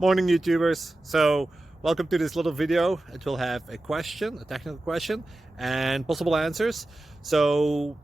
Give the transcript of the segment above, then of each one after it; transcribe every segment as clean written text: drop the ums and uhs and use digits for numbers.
Morning YouTubers. So welcome to this little video. It will have a question, a technical question, and possible answers. So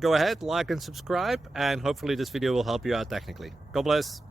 go ahead, like and subscribe, and hopefully this video will help you out technically. God bless.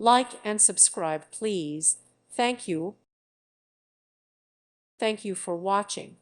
Like and subscribe, please. Thank you. Thank you for watching.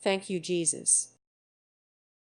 Thank you, Jesus.